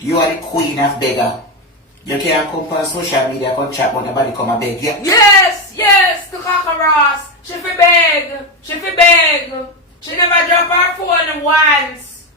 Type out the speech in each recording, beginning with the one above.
You are the queen of beggar. You can't come on social media and chat but nobody come and beg. Yeah. Yes, to Kakaras. She fi beg. She never drop her phone once.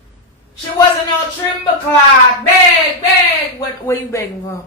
She wasn't no trimble cloth. Beg. What you begging for?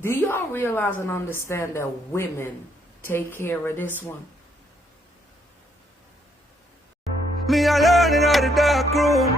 Do y'all realize and understand that women take care of this one? Me alone in the dark room.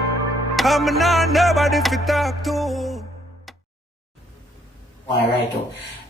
I'm not nobody to talk to. Alright,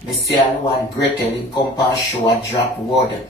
I see one Gretel in compound show a drop word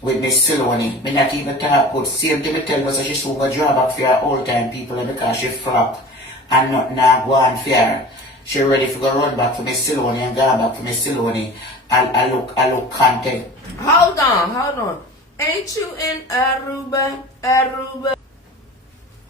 with Miss Siloni. Me not even talk good. Same thing me tell us that she soon go draw back for her old time people because she flop and not now go on for her. She ready to go run back for Miss Siloni and go back for Miss Siloni. I look content. Hold on. Ain't you in Aruba?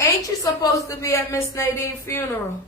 Ain't you supposed to be at Miss Nadine's funeral?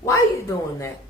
Why you doing that?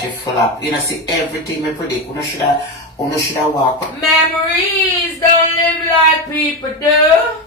She flop. You know, see everything we predict. You should have walk. Memories don't live like people do.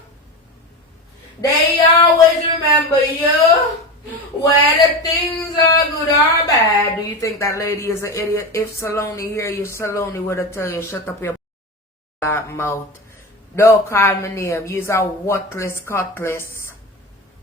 They always remember you, whether things are good or bad. Do you think that lady is an idiot? If Saloni hear you, Saloni would have tell you, shut up your mouth. Don't call my name. You's a worthless cutlass.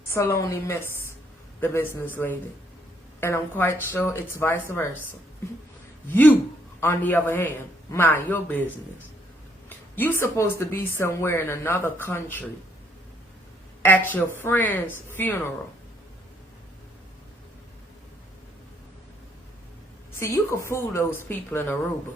Saloni miss the business lady. And I'm quite sure it's vice versa. You, on the other hand, mind your business. You supposed to be somewhere in another country at your friend's funeral. See, you can fool those people in Aruba,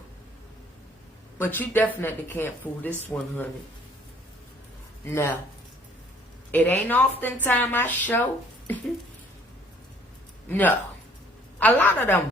but you definitely can't fool this one, honey. No. It ain't often time I show. No. A lot of them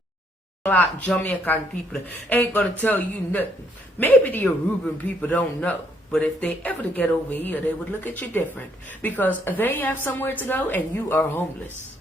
Jamaican people ain't gonna tell you nothing. Maybe the Aruban people don't know. But if they ever to get over here, they would look at you different. Because they have somewhere to go and you are homeless.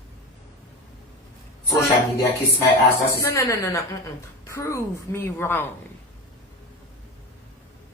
Social media kiss my ass. No. Prove me wrong.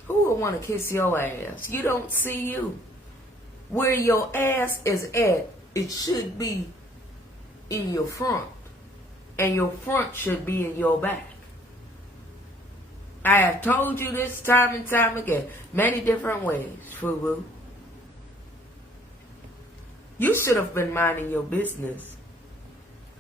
Who would want to kiss your ass? You don't see you. Where your ass is at, it should be in your front. And your front should be in your back. I have told you this time and time again. Many different ways, Fubu. You should have been minding your business.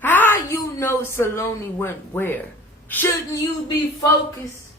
How you know Saloni went where? Shouldn't you be focused?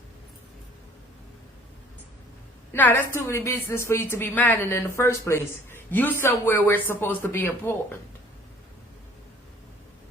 Nah, that's too many business for you to be minding in the first place. You somewhere where it's supposed to be important.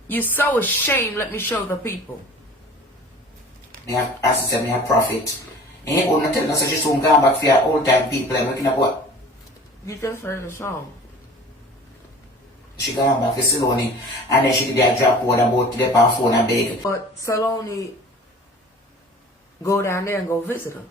You're so ashamed, let me show the people. As I said, me a prophet. Ain't gonna tell us that you soon gone back for your old time people and looking at what? You just heard the song. She gone back for Saloni and then she did that drop word about the phone and beg. But Saloni go down there and go visit her.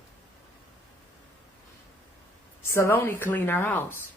Saloni clean her house.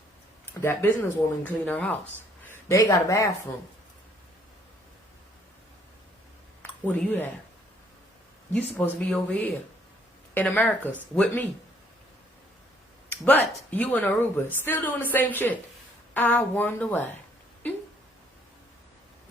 That businesswoman clean her house. They got a bathroom. What do you have? You supposed to be over here in Americas with me. But you in Aruba still doing the same shit. I wonder why.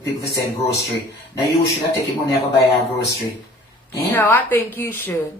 People say grocery. Now you should have taken money and go buy our grocery. No, I think you should.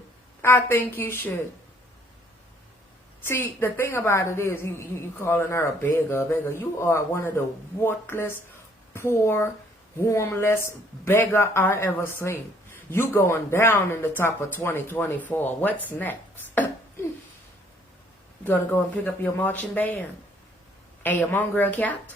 See, the thing about it is, you calling her a beggar. You are one of the worthless, poor, homeless beggar I ever seen. You going down in the top of 2024. What's next? You gonna go and pick up your marching band and your mongrel cat?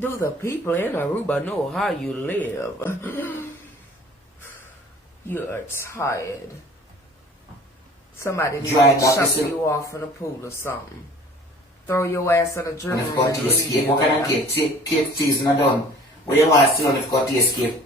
Do the people in Aruba know how you live? You're tired. Somebody needs to shut you off in a pool or something. Throw your ass in a dream. When you've got to escape, what kind of cake? Cake season are done. Where you want to see when you've got to escape?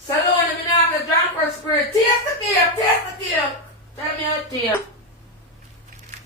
Saloni, me now have the drunk for spirit. Taste the cake. Tell me how it tastes.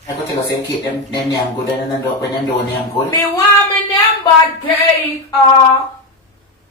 I go tell us them cake, them name good, and then when them do name good. Me want me name bad cake.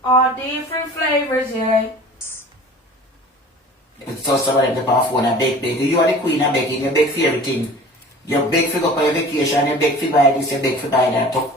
All different flavors, yeah. It's just about the phone and bake. You are the queen of baking, you bake for everything. You beg for go for your vacation, you beg for buy this, you beg for buy that too.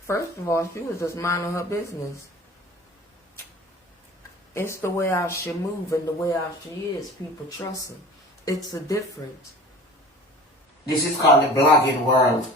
First of all, she was just minding her business. It's the way how she move and the way how she is. People trust her. It's a difference. This is called the blogging world.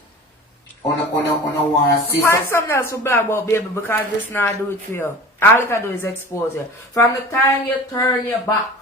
On one see Find something else to blog about, baby, because this not do it for you. All it can do is expose you. From the time you turn your back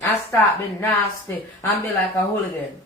and start being nasty and be like a hooligan,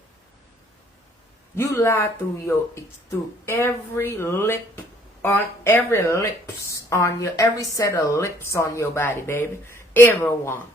you lie through every lip on every lips on your every set of lips on your body, baby. Everyone.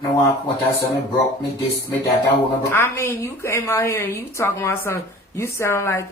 No one what I say me broke me this, me that, I wanna broke. I mean, you came out here and you talking about something. You sound like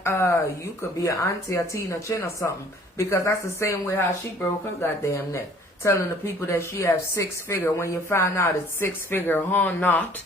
you could be an auntie or Tina Chin or something. Because that's the same way how she broke her goddamn neck. Telling the people that she has 6-figure when you find out it's 6-figure, not.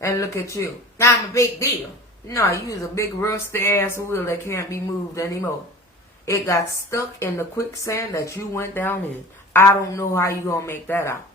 And look at you. I'm a big deal. No, you was a big rusty ass wheel that can't be moved anymore. It got stuck in the quicksand that you went down in. I don't know how you gonna make that out.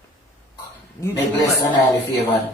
You Make too less much. than all if you ever.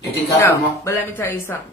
You think No, but let me tell you something.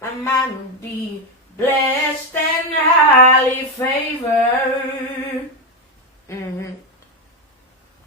My man be blessed and highly favored.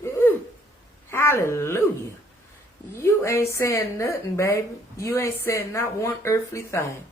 Ooh, hallelujah. You ain't saying nothing, baby. You ain't saying not one earthly thing.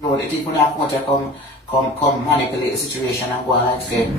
No, the people that want to come manipulate the situation and go on like say.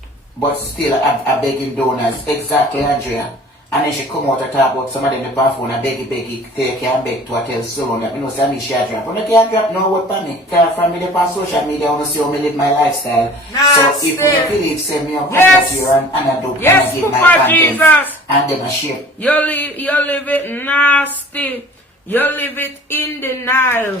But still I begging donors. Exactly, Andrea. And then she come out and talk about some of them in the phone and beg, take care and beg to tell someone that me know say me share drop. When I can't drop no word for me. Tell from me the on social media I want to see how me live my lifestyle. Nah, so if you believe say me up yes. here and I do and I give my Papa content Jesus. and then I share. You live it nasty. You live it in denial.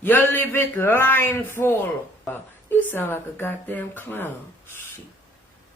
You live it lying full. You sound like a goddamn clown. Shit.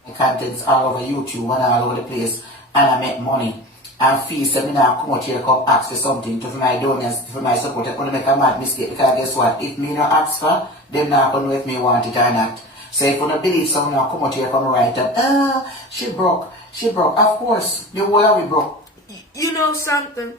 My contents all over YouTube and all over the place. And I make money and feel say me now come out here come ask for something to for my donors, for my support. I'm gonna make a mad mistake because guess what? If me not ask for, them not gonna know if me want it or not. So if you don't believe someone now come out here come write up, she broke. Of course, the whole of we broke. You know something?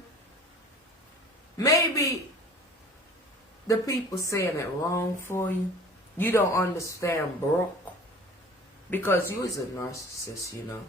Maybe the people saying it wrong for you. You don't understand broke. Because you is a narcissist, you know.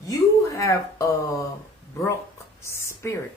You have a broke spirit.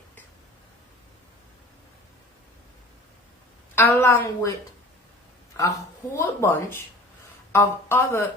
Along with a whole bunch of other,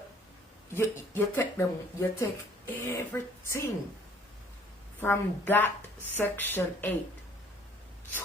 you take everything from that section 8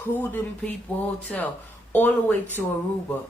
to them people hotel all the way to Aruba.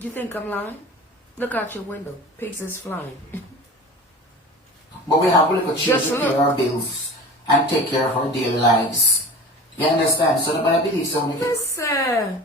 You think I'm lying? Look out your window. Pigs is flying. But we have a little children Just to pay look. our bills and take care of our daily lives. You understand? So nobody believes so many. Listen.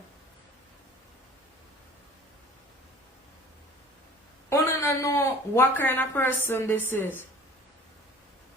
I don't know what kind of person this is.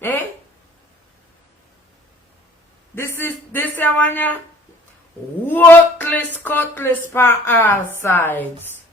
Eh? This one ya? Worthless, cutlass for all sides.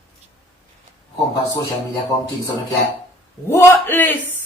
Come on social media, come things so we can. Worthless.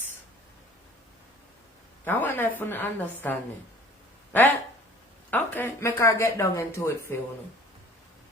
I want that for the understanding. Eh? Okay, make her get down into it for you.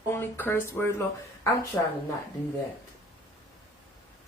Only curse word law. I'm trying to not do that.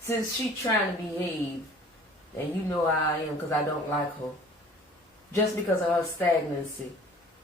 Since she trying to behave, and you know how I am because I don't like her. Just because of her stagnancy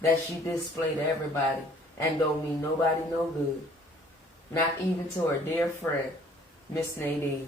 that she displayed to everybody and don't mean nobody no good. Not even to her dear friend, Miss Nadine.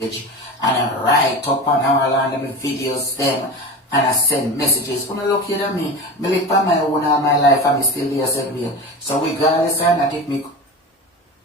And I write up on our land and videos them and I send messages. When I look here at me live by my own all my life and I'm still there said way. So regardless of that if me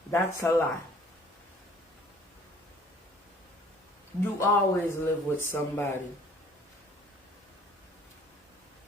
That's a lie. You always live with somebody.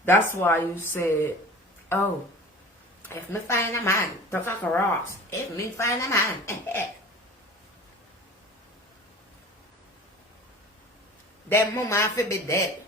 That's why you said, oh, if me find a man, to fuck a Ross. If me find a man. That mama fi be dead.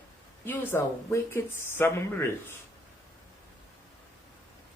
You's a wicked son of a bitch.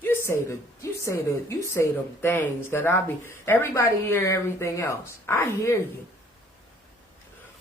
You say them things that I be. Everybody hear everything else. I hear you.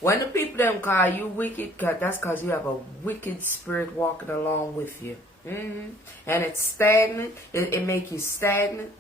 When the people them call you wicked, that's because you have a wicked spirit walking along with you. And it's stagnant. It make you stagnant.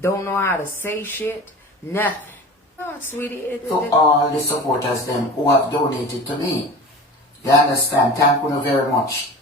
Don't know how to say shit. Nothing. Oh, sweetie. To all the supporters them who have donated to me. You understand? Thank you very much.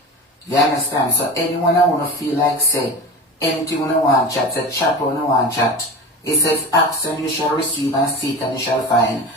You understand? So anyone I want to feel like say, anything when I want chat, say chat when I want chat. It says ask and you shall receive and seek and you shall find.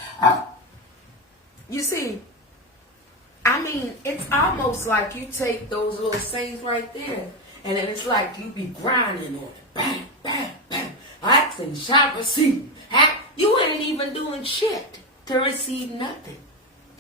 You see, I mean, it's almost like you take those little sayings right there, and then it's like you be grinding on it. Bang, bang, bang. Ask and shall receive. You ain't even doing shit to receive nothing.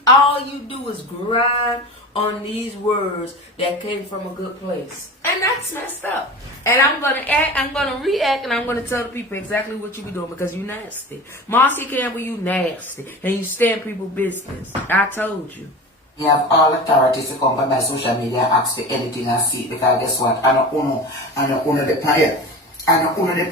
All you do is grind on these words that came from a good place. And that's messed up. And I'm gonna react, and I'm gonna tell the people exactly what you be doing because you nasty. Marcia Campbell, you nasty. And you stand people business. I told you. You have all authorities to come by my social media and ask for anything I see because guess what? I don't own the pioneer. I don't own the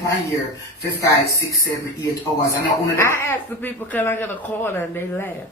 pioneer for 5, 6, 7, 8 hours. I asked the people, can I get a call, and they laugh.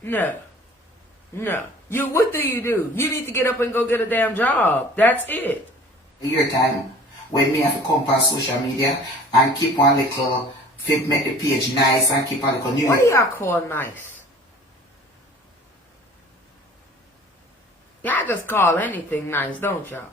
No. What do? You need to get up and go get a damn job. That's it. Your time when me have to come on social media and keep one little make the page nice and keep a little new. What do y'all call nice? Y'all just call anything nice, don't y'all?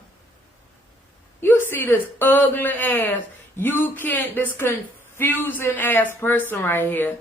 You see this ugly ass, this confusing ass person right here.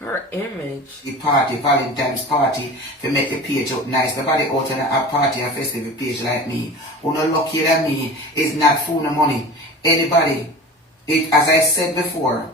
Her image. The party, Valentine's party, to make the page look nice. Nobody out on a party or festival page like me, who no luckier than me, is not full of money. Anybody, as I said before,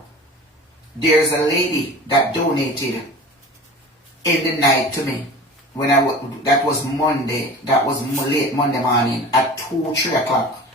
there's a lady that donated in the night to me. That was Monday, that was late Monday morning at 3 o'clock,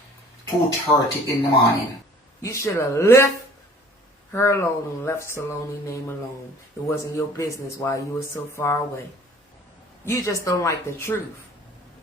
2:30 in the morning. You should have left her alone and left Saloni's name alone. It wasn't your business why you were so far away. You just don't like the truth.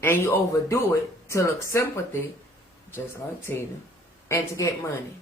And you overdo it to look sympathy, just like Tina, and to get money.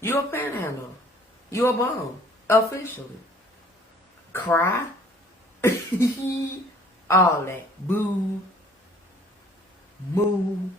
You a panhandler. You a bum. Officially. Cry. All that. Boo. Moo.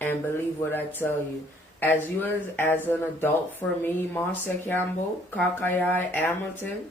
And believe what I tell you. As an adult for me, Marcia Campbell, Kakayai Hamilton,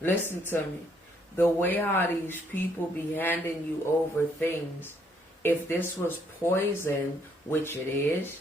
listen to me. The way how these people be handing you over things, if this was poison, which it is,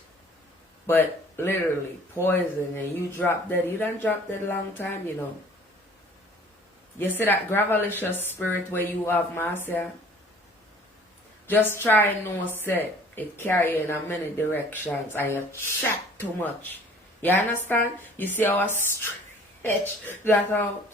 but literally poison, and you done dropped that a long time, you know. You see that gravelicious spirit where you have, Marcia? Just try and no set. It carry you in a many directions and you chat too much. You understand? You see how I stretch that out?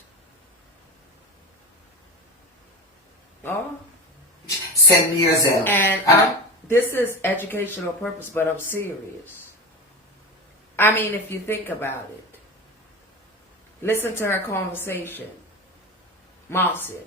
Oh. Send me yourself. And this is educational purpose, but I'm serious. I mean, if you think about it. Listen to her conversation. Marcia.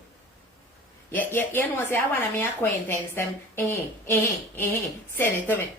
You know, say, I want to make acquaintance. Them, send it to me.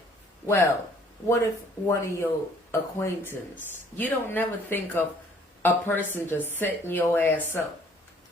Well, what if one of your acquaintance, you don't never think of a person just setting your ass up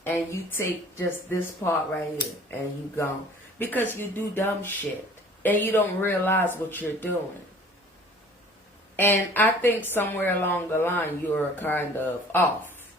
and you take just this part right here and you gone. Because you do dumb shit and you don't realize what you're doing. And I think somewhere along the line you're kind of off.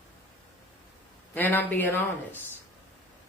And I'm being honest.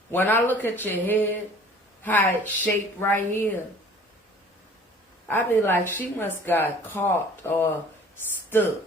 When I look at your head, how it's shaped right here, I be like, she must got caught or stuck.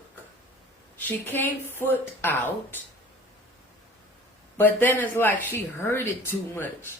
She came foot out, but then it's like she hurt it too much.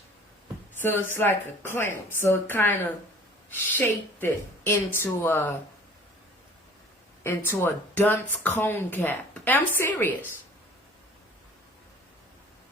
So it's like a clamp. So it kind of shaped it into a dunce cone cap. I'm serious.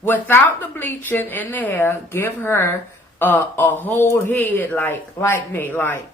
Without the bleaching in the hair, give her a whole head like me, like.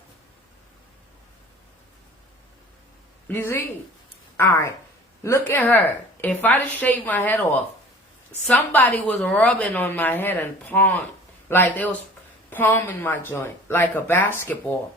You see? Alright. Look at her. If I just shaved my head off, somebody was rubbing on my head and palm. Like they was palming my joint. Like a basketball.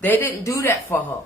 They didn't do that for her.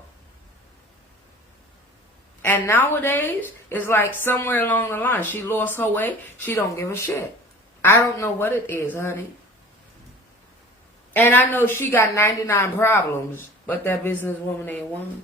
And nowadays, it's like somewhere along the line, she lost her way. She don't give a shit. I don't know what it is, honey. And I know she got 99 problems, but that businesswoman ain't one.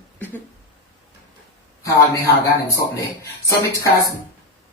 Call me hog on him something there. So it cause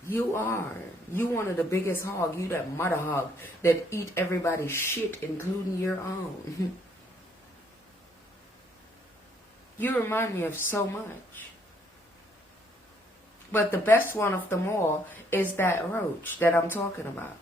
You are. You one of the biggest hog. You that mother hog that eat everybody's shit, including your own. You remind me of so much. But the best one of them all is that roach that I'm talking about.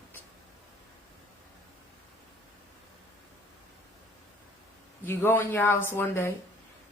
You go in your house one day,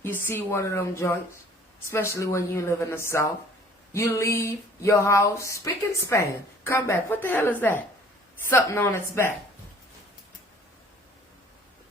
you see one of them joints, especially when you live in the South. You leave your house, spick and span, come back. What the hell is that? Something on its back.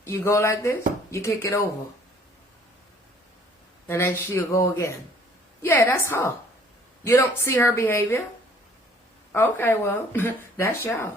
You go like this, you kick it over. And then she'll go again. Yeah, that's her. You don't see her behavior? Okay, well, that's y'all.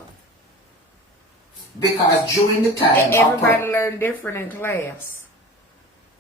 because during the time And everybody learn different in class.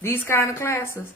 These kind of classes,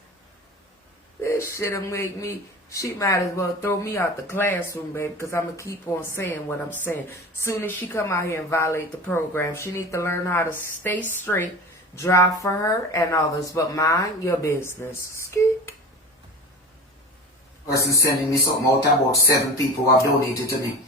this shit'll make me, she might as well throw me out the classroom, baby, because I'm going to keep on saying what I'm saying. Soon as she come out here and violate the program, she need to learn how to stay straight, drive for her and others, but mind your business. Skeek. person sending me something out about 7 people who have donated to me.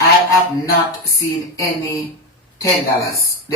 I have not seen any $10.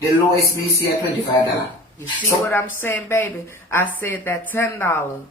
The lowest me see at $25. You see what I'm saying, baby? I said that $10.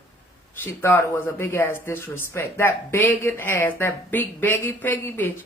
She thought it was a big ass disrespect. That begging ass, that big beggy peggy bitch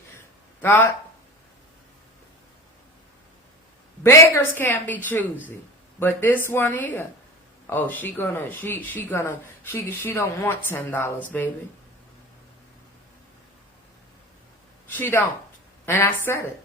thought beggars can't be choosy. But this one here, oh, she don't want $10, baby. She don't. And I said it.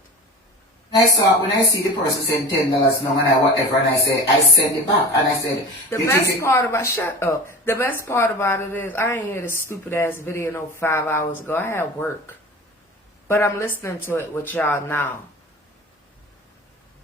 When I see the person saying $10 now and I whatever, and I send it back, and I said, the best part about, shut up. The best part about it is, I ain't hear this stupid ass video no 5 hours ago. I had work. But I'm listening to it with y'all now.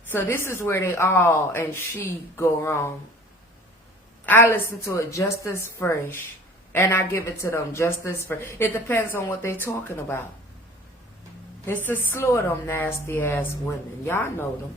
So this is where they all and she go wrong. I listen to it just as fresh. And I give it to them just as fresh. It depends on what they talking about. It's a slew of them nasty ass women. Y'all know them.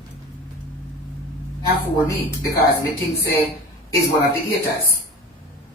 Not for me, because me think say is one of the haters.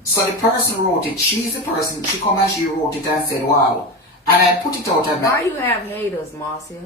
So the person wrote it. She's the person. She come and she wrote it and said, wow. And I put it out. Why you have haters, Marcia?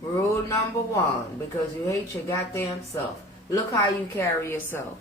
Rule number 1, because you hate your goddamn self. Look how you carry yourself.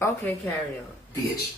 Okay, carry on. Page.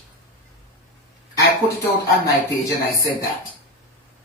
I put it out on my page and I said that.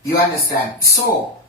You understand? So,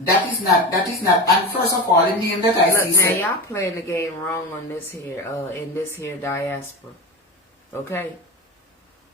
that is not, and first of all, the name that I see said, y'all playing the game wrong on this here, in this here diaspora. Okay?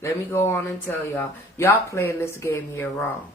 Let me go on and tell y'all. Y'all playing this game here wrong.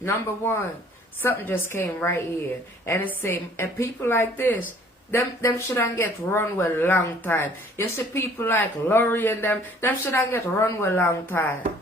Number 1, something just came right here. And it say, and people like this, them shouldn't get run with a long time. You see people like Lori and them shouldn't get run with a long time.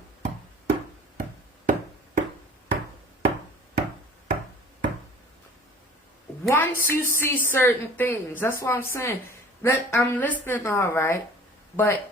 Once you see certain things, that's what I'm saying. That I'm listening to her, right? But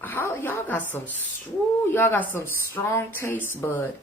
how y'all got some strong taste bud.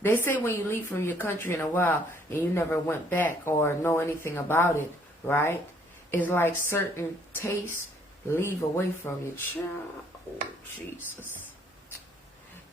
They say when you leave from your country in a while and you never went back or know anything about it, right? It's like certain tastes leave away from you. Child, oh Jesus.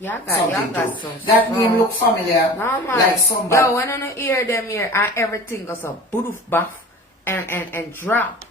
Y'all got some that name look familiar. No, like somebody. Yo, when I hear them here, everything goes a boof buff and drop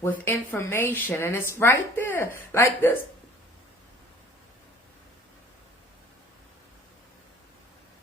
with information, and it's right there like this.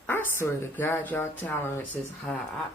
I swear to God, y'all tolerance is high.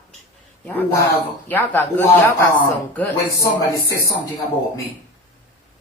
Y'all got some good. When somebody says something about me,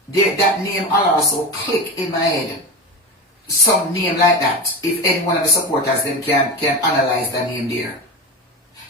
that name will also click in my head. Some name like that. If any one of the supporters then can analyze the name there.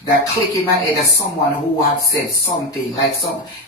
That click in my head as someone who have said something,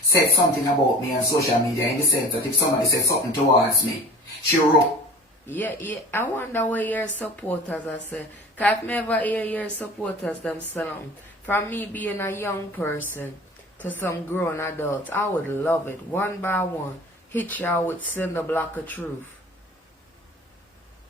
said something about me on social media, in the sense that if somebody said something towards me, she wrote. Yeah. I wonder where your supporters are saying. Cause if me ever hear your supporters them something, From me being a young person to some grown adults, I would love it, one by one, hit y'all with cinder block of truth.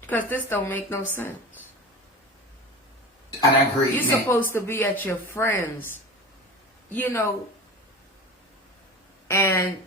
Because this don't make no sense. And agree. You're supposed to be at your friends, you know, and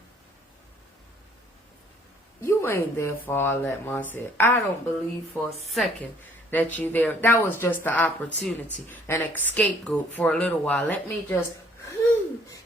you ain't there for all that, Marcia. I don't believe for a second that you there. That was just the opportunity, an scapegoat for a little while. Let me just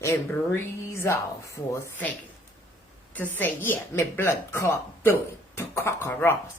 and breeze off for a second to say, yeah, my blood clot do it to cockroach.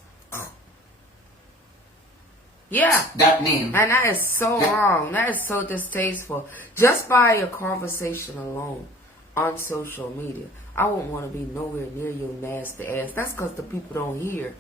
Yeah. That name. And that is so wrong. That is so distasteful. Just by a conversation alone on social media, I wouldn't want to be nowhere near your nasty ass. That's because the people don't hear.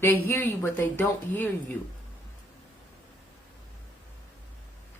They hear you, but they don't hear you.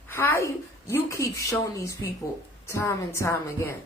How you keep showing these people time and time again,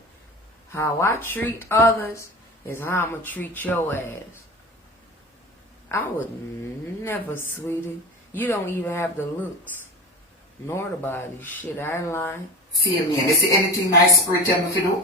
how I treat others is how I'm going to treat your ass. I would never, sweetie. You don't even have the looks, nor the body. Shit, I ain't lying. See me, you see anything my spirit tell me to do?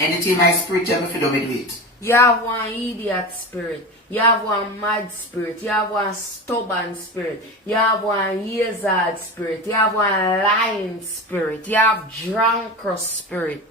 Anything my spirit tell me to do, me do it. You have one idiot spirit. You have one mad spirit. You have one stubborn spirit. You have one hazard spirit. You have one lying spirit. You have drunkard spirit.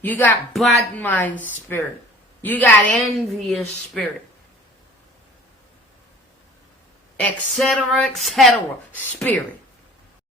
You got bad mind spirit. You got envious spirit. Etc., etc. Spirit.